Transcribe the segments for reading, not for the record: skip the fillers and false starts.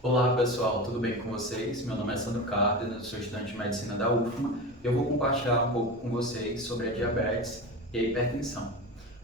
Olá pessoal, tudo bem com vocês? Meu nome é Sandro Cárdenas, sou estudante de medicina da UFMA e eu vou compartilhar um pouco com vocês sobre a diabetes e a hipertensão.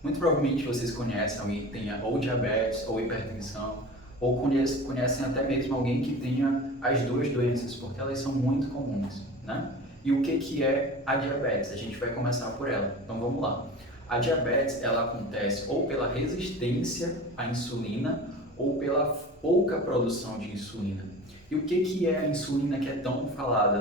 Muito provavelmente vocês conhecem alguém que tenha ou diabetes ou hipertensão, ou conhecem até mesmo alguém que tenha as duas doenças, porque elas são muito comuns, né? E o que é a diabetes? A gente vai começar por ela, então vamos lá. A diabetes, ela acontece ou pela resistência à insulina ou pela pouca produção de insulina. E o que é a insulina que é tão falada,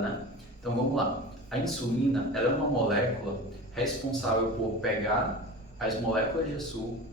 né? Então vamos lá. A insulina, ela é uma molécula responsável por pegar as moléculas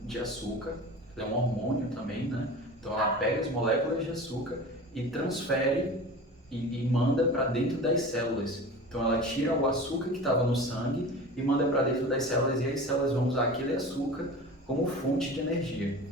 de açúcar, ela é um hormônio também, né? Então ela pega as moléculas de açúcar e transfere e manda para dentro das células. Então ela tira o açúcar que estava no sangue e manda para dentro das células e as células vão usar aquele açúcar como fonte de energia.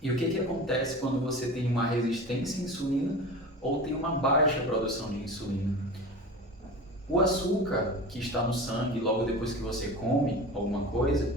E o que acontece quando você tem uma resistência à insulina ou tem uma baixa produção de insulina? O açúcar que está no sangue logo depois que você come alguma coisa,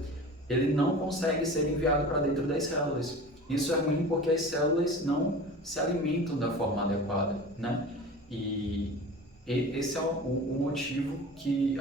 ele não consegue ser enviado para dentro das células. Isso é ruim porque as células não se alimentam da forma adequada, né? E esse é o motivo que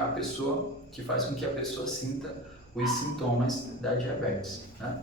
faz com que a pessoa sinta os sintomas da diabetes, né?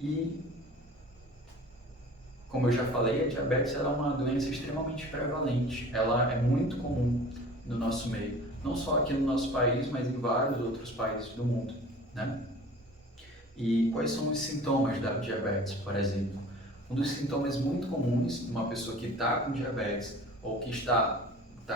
E como eu já falei, a diabetes ela é uma doença extremamente prevalente. Ela é muito comum no nosso meio, não só aqui no nosso país, mas em vários outros países do mundo, né? E quais são os sintomas da diabetes, por exemplo? Um dos sintomas muito comuns de uma pessoa que está com diabetes ou que está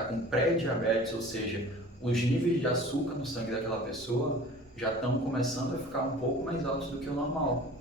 com pré-diabetes, ou seja, os níveis de açúcar no sangue daquela pessoa já estão começando a ficar um pouco mais altos do que o normal.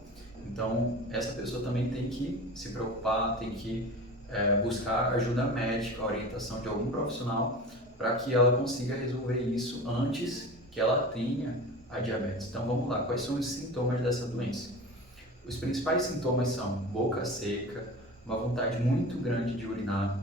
Então, essa pessoa também tem que se preocupar, tem que buscar ajuda médica, orientação de algum profissional para que ela consiga resolver isso antes que ela tenha a diabetes. Então, vamos lá, quais são os sintomas dessa doença? Os principais sintomas são boca seca, uma vontade muito grande de urinar.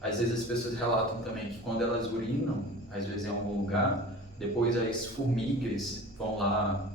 Às vezes as pessoas relatam também que quando elas urinam, às vezes em algum lugar, depois as formigas vão lá,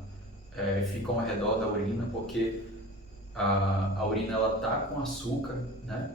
ficam ao redor da urina, porque a urina ela tá com açúcar, né?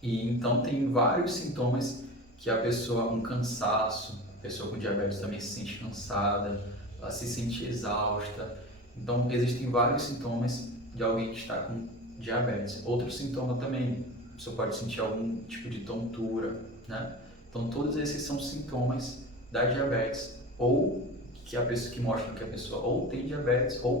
E então tem vários sintomas que a pessoa, um cansaço, a pessoa com diabetes também se sente cansada, ela se sente exausta. Então existem vários sintomas de alguém que está com diabetes. Outro sintoma também, a pessoa pode sentir algum tipo de tontura, né? Então todos esses são sintomas da diabetes ou que a pessoa que mostram que a pessoa ou tem diabetes ou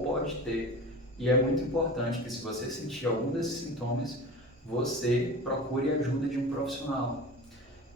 pode ter. E é muito importante que se você sentir algum desses sintomas, você procure a ajuda de um profissional.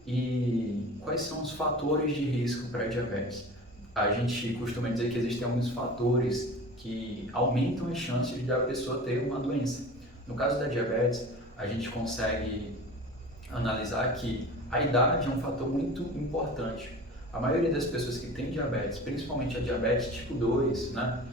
E quais são os fatores de risco para a diabetes? A gente costuma dizer que existem alguns fatores que aumentam as chances da pessoa ter uma doença. No caso da diabetes, a gente consegue analisar que a idade é um fator muito importante. A maioria das pessoas que têm diabetes, principalmente a diabetes tipo 2, né?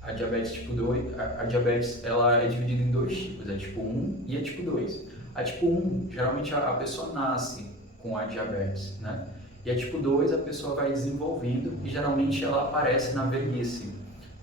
A diabetes tipo 2, a diabetes ela é dividida em dois tipos, a tipo 1 e a tipo 2. A tipo 1, geralmente a pessoa nasce com a diabetes, né? E a tipo 2 a pessoa vai desenvolvendo e geralmente ela aparece na velhice,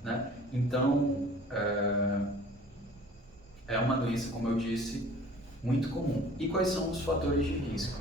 né? Então, é uma doença, como eu disse, muito comum. E quais são os fatores de risco?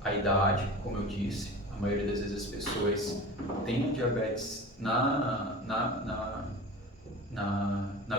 A idade, como eu disse, a maioria das vezes as pessoas têm diabetes na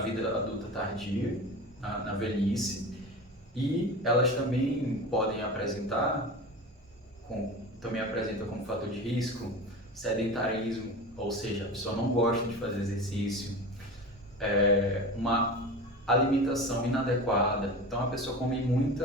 vida adulta tardia, na velhice, e elas também podem apresentar, também apresentam como fator de risco, sedentarismo, ou seja, a pessoa não gosta de fazer exercício, uma alimentação inadequada, então a pessoa come muito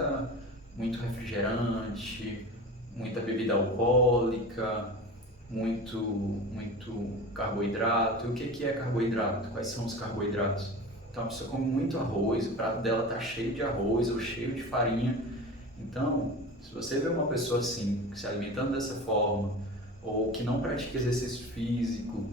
refrigerante, muita bebida alcoólica, muito carboidrato. E o que é carboidrato? Quais são os carboidratos? Então a pessoa come muito arroz, o prato dela está cheio de arroz ou cheio de farinha. Então, se você vê uma pessoa assim, se alimentando dessa forma, ou que não pratica exercício físico,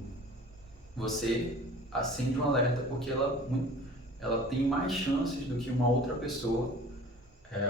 você acende um alerta porque ela tem mais chances do que uma outra pessoa,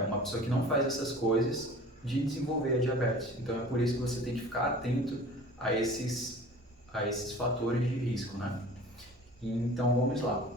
uma pessoa que não faz essas coisas, de desenvolver a diabetes. Então é por isso que você tem que ficar atento a esses fatores de risco, né? Então vamos lá.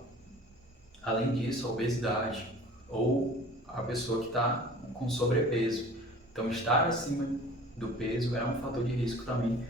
Além disso, a obesidade ou a pessoa que está com sobrepeso. Então, estar acima do peso é um fator de risco também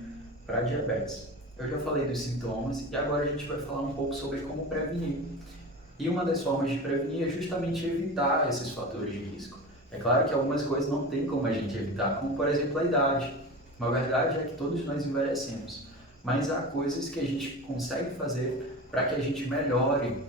para diabetes. Eu já falei dos sintomas e agora a gente vai falar um pouco sobre como prevenir. E uma das formas de prevenir é justamente evitar esses fatores de risco. É claro que algumas coisas não tem como a gente evitar, como por exemplo a idade. Uma verdade é que todos nós envelhecemos, mas há coisas que a gente consegue fazer para que a gente melhore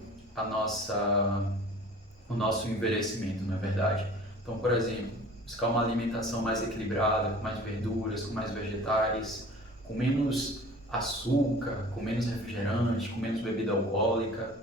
o nosso envelhecimento, não é verdade? Então, por exemplo, buscar uma alimentação mais equilibrada, com mais verduras, com mais vegetais, com menos açúcar, com menos refrigerante, com menos bebida alcoólica.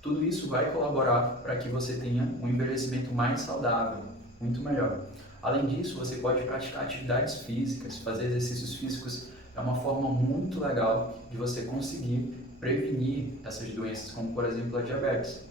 Tudo isso vai colaborar para que você tenha um envelhecimento mais saudável, muito melhor. Além disso, você pode praticar atividades físicas, fazer exercícios físicos é uma forma muito legal de você conseguir prevenir essas doenças, como por exemplo a diabetes.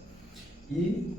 E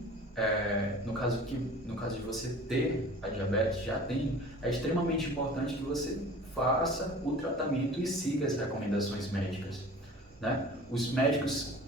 no caso de você ter a diabetes, já tem, é extremamente importante que você faça o tratamento e siga as recomendações médicas, né? Os médicos,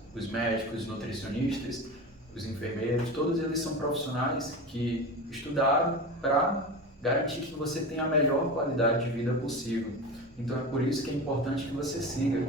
nutricionistas, os enfermeiros, todos eles são profissionais que estudaram para garantir que você tenha a melhor qualidade de vida possível. Então é por isso que é importante que você siga,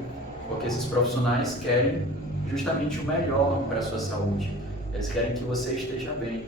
porque esses profissionais querem justamente o melhor para a sua saúde. Eles querem que você esteja bem.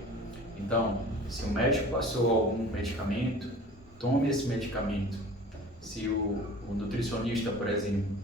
Então, se o médico passou algum medicamento, tome esse medicamento. Se o nutricionista, por exemplo,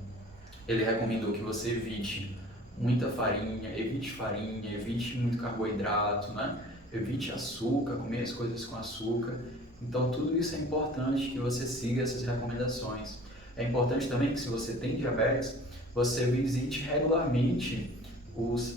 ele recomendou que você evite muita farinha, evite muito carboidrato, né? Evite açúcar, comer as coisas com açúcar. Então, tudo isso é importante que você siga essas recomendações. É importante também que, se você tem diabetes, você visite regularmente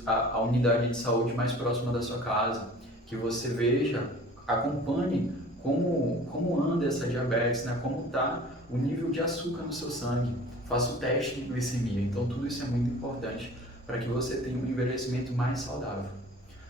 a unidade de saúde mais próxima da sua casa, que você veja, acompanhe como anda essa diabetes, né? Como está o nível de açúcar no seu sangue, faça o teste de glicemia. Então tudo isso é muito importante para que você tenha um envelhecimento mais saudável.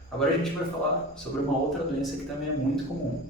Agora a gente vai falar sobre uma outra doença que também é muito comum,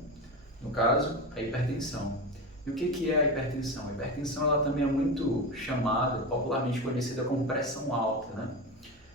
no caso, a hipertensão. E o que é a hipertensão? A hipertensão ela também é muito chamada, popularmente conhecida como pressão alta, né?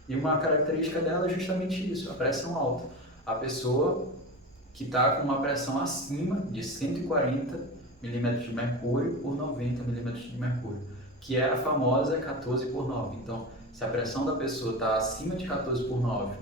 E uma característica dela é justamente isso, a pressão alta. A pessoa que está com uma pressão acima de 140 milímetros de mercúrio por 90 milímetros de mercúrio, que é a famosa 14 por 9. Então, se a pressão da pessoa está acima de 14 por 9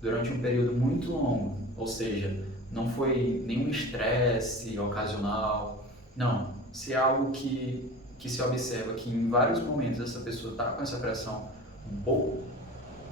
durante um período muito longo, ou seja, não foi nenhum estresse ocasional, não, se é algo que se observa que em vários momentos essa pessoa está com essa pressão um pouco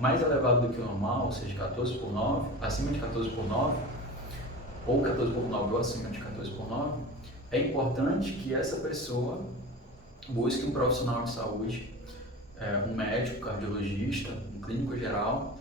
mais elevado do que o normal, ou seja, 14 por 9, acima de 14 por 9, ou 14 por 9 ou acima de 14 por 9, é importante que essa pessoa busque um profissional de saúde, um médico, cardiologista, um clínico geral,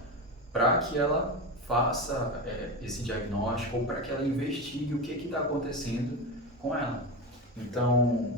para que ela faça esse diagnóstico ou para que ela investigue o que está acontecendo com ela. Então,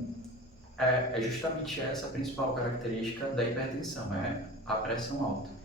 é justamente essa a principal característica da hipertensão, é a pressão alta.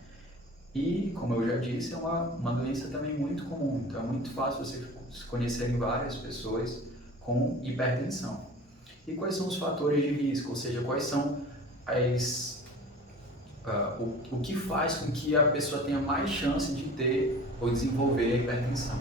E, como eu já disse, é uma doença também muito comum, então é muito fácil você conhecerem várias pessoas com hipertensão. E quais são os fatores de risco, ou seja, quais são o que faz com que a pessoa tenha mais chance de ter ou desenvolver a hipertensão?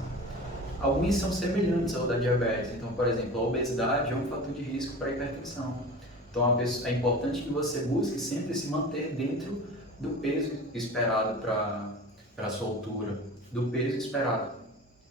Alguns são semelhantes ao da diabetes, então, por exemplo, a obesidade é um fator de risco para a hipertensão. Então, é importante que você busque sempre se manter dentro do peso esperado para a sua altura, do peso esperado,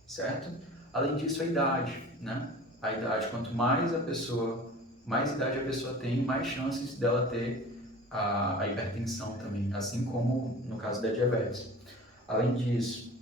certo? Além disso, a idade, né? A idade, quanto mais idade a pessoa tem, mais chances dela ter a hipertensão também, assim como no caso da diabetes. Além disso,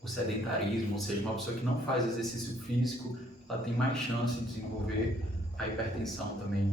o sedentarismo, ou seja, uma pessoa que não faz exercício físico, ela tem mais chance de desenvolver a hipertensão também.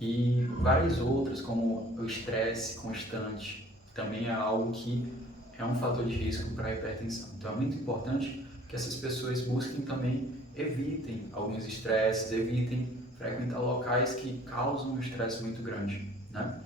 E várias outras, como o estresse constante, também é algo que é um fator de risco para a hipertensão. Então é muito importante que essas pessoas busquem também, evitem alguns estresses, evitem frequentar locais que causam um estresse muito grande, né?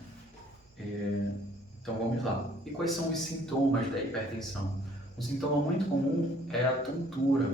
Então vamos lá. E quais são os sintomas da hipertensão? Um sintoma muito comum é a tontura.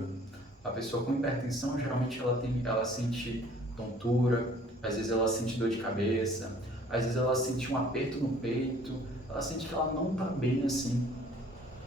A pessoa com hipertensão, geralmente ela sente tontura, às vezes ela sente dor de cabeça, às vezes ela sente um aperto no peito, ela sente que ela não está bem assim.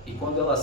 E quando ela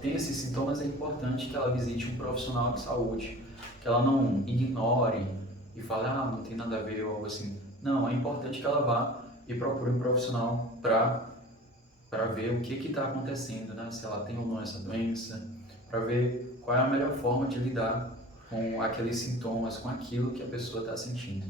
tem esses sintomas, é importante que ela visite um profissional de saúde, que ela não ignore e fale, não tem nada a ver ou algo assim. Não, é importante que ela vá e procure um profissional para ver o que está acontecendo, né? Se ela tem ou não essa doença, para ver qual é a melhor forma de lidar com aqueles sintomas, com aquilo que a pessoa está sentindo.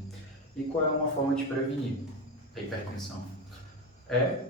E qual é uma forma de prevenir a hipertensão? É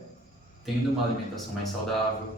tendo uma alimentação mais saudável,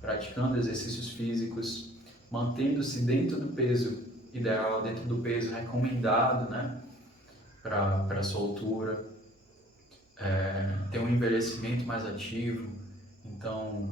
praticando exercícios físicos, mantendo-se dentro do peso ideal, dentro do peso recomendado, né, para a sua altura, ter um envelhecimento mais ativo. Então,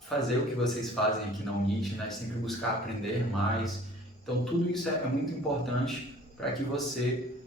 fazer o que vocês fazem aqui na UNIT, né, sempre buscar aprender mais. Então, tudo isso é muito importante para que você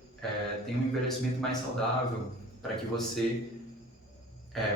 tenha um envelhecimento mais saudável, para que você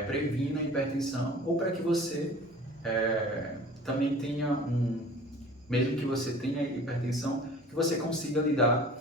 previna a hipertensão, ou para que você também tenha mesmo que você tenha hipertensão, que você consiga lidar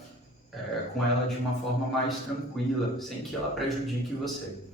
com ela de uma forma mais tranquila, sem que ela prejudique você.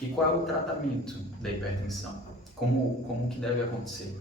E qual é o tratamento da hipertensão? Como que deve acontecer?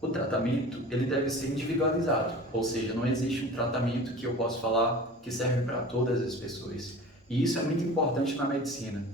O tratamento ele deve ser individualizado, ou seja, não existe um tratamento que eu possa falar que serve para todas as pessoas. E isso é muito importante na medicina.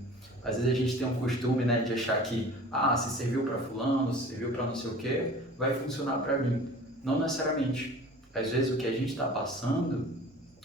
Às vezes a gente tem um costume, né, de achar que, se serviu para fulano, se serviu para não sei o quê, vai funcionar para mim. Não necessariamente. Às vezes o que a gente está passando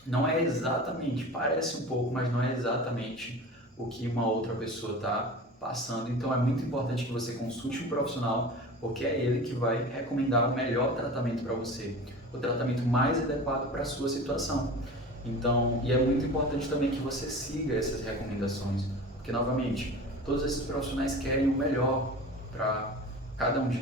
não é exatamente, parece um pouco, mas não é exatamente o que uma outra pessoa está passando. Então é muito importante que você consulte um profissional, porque é ele que vai recomendar o melhor tratamento para você, o tratamento mais adequado para a sua situação. Então, e é muito importante também que você siga essas recomendações, porque novamente, todos esses profissionais querem o melhor para cada um de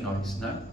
nós, né?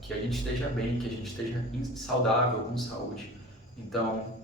Que a gente esteja bem, que a gente esteja saudável, com saúde. Então,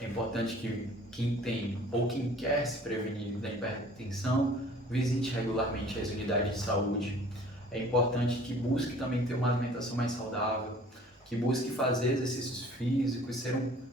é importante que quem tem ou quem quer se prevenir da hipertensão visite regularmente as unidades de saúde. É importante que busque também ter uma alimentação mais saudável, que busque fazer exercícios físicos,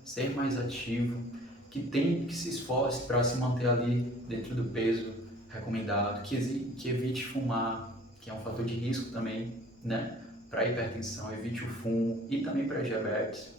ser mais ativo, que se esforce para se manter ali dentro do peso recomendado, que evite fumar, que é um fator de risco também, né, para a hipertensão, evite o fumo e também para a diabetes.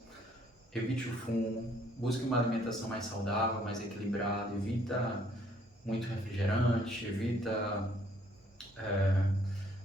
Evite o fumo, busque uma alimentação mais saudável, mais equilibrada, evita muito refrigerante, evita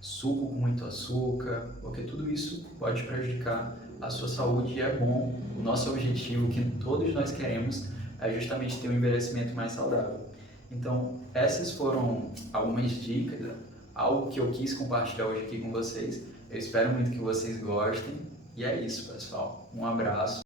suco com muito açúcar, porque tudo isso pode prejudicar a sua saúde e é bom. O nosso objetivo, que todos nós queremos, é justamente ter um envelhecimento mais saudável. Então, essas foram algumas dicas, algo que eu quis compartilhar hoje aqui com vocês. Eu espero muito que vocês gostem. E é isso, pessoal. Um abraço.